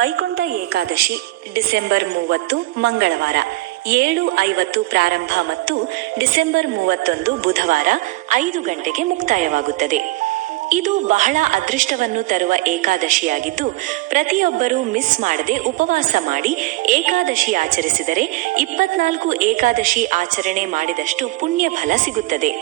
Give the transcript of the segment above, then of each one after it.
Vaikuntha Ekadashi December 30 ಮಂಗಳವಾರ 7:50 ಪ್ರಾರಂಭ ಮತ್ತು ಡಿಸೆಂಬರ್ 31 ಬುಧವಾರ 5 ಗಂಟೆಗೆ ಮುಕ್ತಾಯವಾಗುತ್ತದೆ. ಇದು ಬಹಳ ಅದೃಷ್ಟವನ್ನು ತರುವ ಏಕಾದಶಿಯಾಗಿದ್ದು, ಪ್ರತಿಯೊಬ್ಬರೂ ಮಿಸ್ ಮಾಡದೆ ಉಪವಾಸ ಮಾಡಿ ಏಕಾದಶಿ ಆಚರಿಸಿದರೆ 24 ಏಕಾದಶಿ ಆಚರಣೆ ಮಾಡಿದಷ್ಟು ಪುಣ್ಯ ಫಲ ಸಿಗುತ್ತದೆ.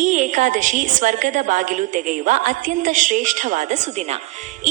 ಈ ಏಕಾದಶಿ ಸ್ವರ್ಗದ ಬಾಗಿಲು ತೆಗೆಯುವ ಅತ್ಯಂತ ಶ್ರೇಷ್ಠವಾದ ಸುದಿನ.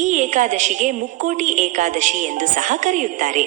ಈ ಏಕಾದಶಿಗೆ ಮುಕ್ಕೋಟಿ ಏಕಾದಶಿ ಎಂದು ಸಹ ಕರೆಯುತ್ತಾರೆ.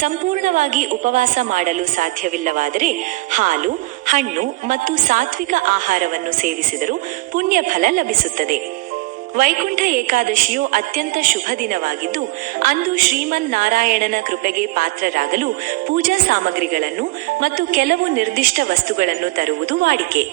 ಸಂಪೂರ್ಣವಾಗಿ ಉಪವಾಸ ಮಾಡಲು ಸಾಧ್ಯವಿಲ್ಲವಾದರೆ ಹಾಲು, ಹಣ್ಣು ಮತ್ತು ಸಾತ್ವಿಕ ಆಹಾರವನ್ನು ಸೇವಿಸಿದರೂ ಪುಣ್ಯ ಫಲ ಲಭಿಸುತ್ತದೆ. ವೈಕುಂಠ ಏಕಾದಶಿಯು ಅತ್ಯಂತ ಶುಭ ದಿನವಾಗಿದ್ದು, ಅಂದು ಶ್ರೀಮನ್ನಾರಾಯಣನ ಕೃಪೆಗೆ ಪಾತ್ರರಾಗಲು ಪೂಜಾ ಸಾಮಗ್ರಿಗಳನ್ನು ಮತ್ತು ಕೆಲವು ನಿರ್ದಿಷ್ಟ ವಸ್ತುಗಳನ್ನು ತರುವುದು ವಾಡಿಕೆ.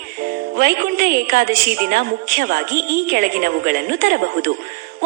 ವೈಕುಂಠ ಏಕಾದಶಿ ದಿನ ಮುಖ್ಯವಾಗಿ ಈ ಕೆಳಗಿನವುಗಳನ್ನು ತರಬಹುದು.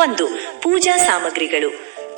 1. ಪೂಜಾ ಸಾಮಗ್ರಿಗಳು.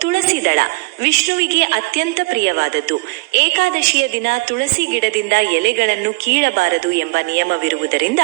ತುಳಸಿ ದಳ ವಿಷ್ಣುವಿಗೆ ಅತ್ಯಂತ ಪ್ರಿಯವಾದದ್ದು. ಏಕಾದಶಿಯ ದಿನ ತುಳಸಿ ಗಿಡದಿಂದ ಎಲೆಗಳನ್ನು ಕೀಳಬಾರದು ಎಂಬ ನಿಯಮವಿರುವುದರಿಂದ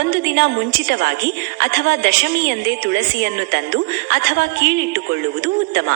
ಒಂದು ದಿನ ಮುಂಚಿತವಾಗಿ ಅಥವಾ ದಶಮಿಯಂದೇ ತುಳಸಿಯನ್ನು ತಂದು ಅಥವಾ ಕೀಳಿಟ್ಟುಕೊಳ್ಳುವುದು ಉತ್ತಮ.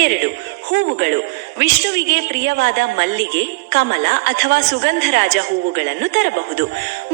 2. ಹೂವುಗಳು. ವಿಷ್ಣುವಿಗೆ ಪ್ರಿಯವಾದ ಮಲ್ಲಿಗೆ, ಕಮಲ ಅಥವಾ ಸುಗಂಧರಾಜ ಹೂವುಗಳನ್ನು ತರಬಹುದು.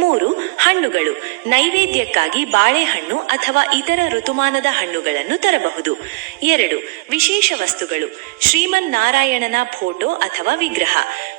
3. ಹಣ್ಣುಗಳು. ನೈವೇದ್ಯಕ್ಕಾಗಿ ಬಾಳೆಹಣ್ಣು ಅಥವಾ ಇತರ ಋತುಮಾನದ ಹಣ್ಣುಗಳನ್ನು ತರಬಹುದು. 2. ವಿಶೇಷ ವಸ್ತುಗಳು. ಶ್ರೀಮನ್ನಾರಾಯಣನ ಫೋಟೋ ಅಥವಾ ವಿಗ್ರಹ.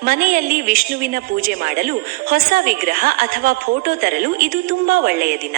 ಮನೆಯಲ್ಲಿ ವಿಷ್ಣುವಿನ ಪೂಜೆ ಮಾಡಲು ಹೊಸ ವಿಗ್ರಹ ಅಥವಾ ಫೋಟೋ ತರಲು ಇದು ತುಂಬಾ ಒಳ್ಳೆಯ ದಿನ.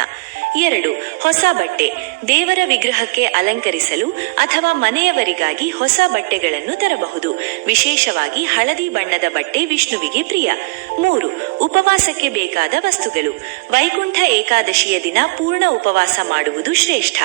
2. ಹೊಸ ಬಟ್ಟೆ. ದೇವರ ವಿಗ್ರಹಕ್ಕೆ ಅಲಂಕರಿಸಲು ಅಥವಾ ಮನೆಯವರಿಗಾಗಿ ಹೊಸ ಬಟ್ಟೆಗಳನ್ನು ತರಬಹುದು. ವಿಶೇಷವಾಗಿ ಹಳದಿ ಬಣ್ಣದ ಬಟ್ಟೆ ವಿಷ್ಣುವಿಗೆ ಪ್ರಿಯ. 3. ಉಪವಾಸಕ್ಕೆ ಬೇಕಾದ ವಸ್ತುಗಳು. ವೈಕುಂಠ ಏಕಾದಶಿಯ ದಿನ ಪೂರ್ಣ ಉಪವಾಸ ಮಾಡುವುದು ಶ್ರೇಷ್ಠ.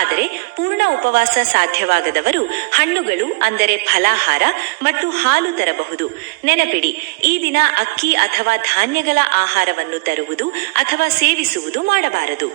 ಆದರೆ ಪೂರ್ಣ ಉಪವಾಸ ಸಾಧ್ಯವಾಗದವರು ಹಣ್ಣುಗಳು ಅಂದರೆ ಫಲಾಹಾರ ಮತ್ತು ಹಾಲು ತರಬಹುದು. ನೆನಪಿಡಿ, ಈ ದಿನ ಅಕ್ಕಿ ಅಥವಾ ಧಾನ್ಯಗಳ ಆಹಾರವನ್ನು ತರುವುದು ಅಥವಾ ಸೇವಿಸುವುದು ಮಾಡಬಾರದು.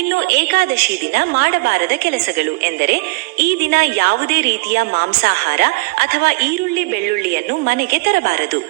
ಇನ್ನು ಏಕಾದಶಿ ದಿನ ಮಾಡಬಾರದ ಕೆಲಸಗಳು ಎಂದರೆ, ಈ ದಿನ ಯಾವುದೇ ರೀತಿಯ ಮಾಂಸಾಹಾರ ಅಥವಾ ಈರುಳ್ಳಿ ಬೆಳ್ಳುಳ್ಳಿಯನ್ನು ಮನೆಗೆ ತರಬಾರದು.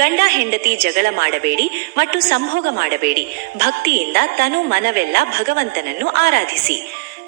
ಗಂಡ ಹೆಂಡತಿ ಜಗಳ ಮಾಡಬೇಡಿ ಮತ್ತು ಸಂಭೋಗ ಮಾಡಬೇಡಿ. ಭಕ್ತಿಯಿಂದ ತನು ಮನವೆಲ್ಲ ಭಗವಂತನನ್ನು ಆರಾಧಿಸಿ.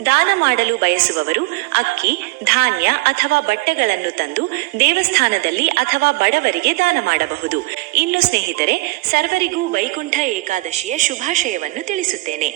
ದಾನ ಮಾಡಲು ಬಯಸುವವರು ಅಕ್ಕಿ, ಧಾನ್ಯ ಅಥವಾ ಬಟ್ಟೆಗಳನ್ನು ತಂದು ದೇವಸ್ಥಾನದಲ್ಲಿ ಅಥವಾ ಬಡವರಿಗೆ ದಾನ ಮಾಡಬಹುದು. ಇನ್ನು ಸ್ನೇಹಿತರೆ, ಸರ್ವರಿಗೂ ವೈಕುಂಠ ಏಕಾದಶಿಯ ಶುಭಾಶಯವನ್ನು ತಿಳಿಸುತ್ತೇನೆ.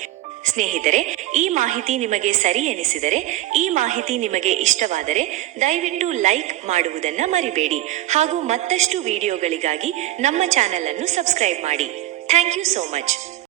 ಸ್ನೇಹಿತರೆ, ಈ ಮಾಹಿತಿ ನಿಮಗೆ ಸರಿ ಎನಿಸಿದರೆ, ಈ ಮಾಹಿತಿ ನಿಮಗೆ ಇಷ್ಟವಾದರೆ ದಯವಿಟ್ಟು ಲೈಕ್ ಮಾಡುವುದನ್ನು ಮರಿಬೇಡಿ. ಹಾಗೂ ಮತ್ತಷ್ಟು ವಿಡಿಯೋಗಳಿಗಾಗಿ ನಮ್ಮ ಚಾನೆಲ್ ಅನ್ನು ಸಬ್ಸ್ಕ್ರೈಬ್ ಮಾಡಿ. Thank you so much.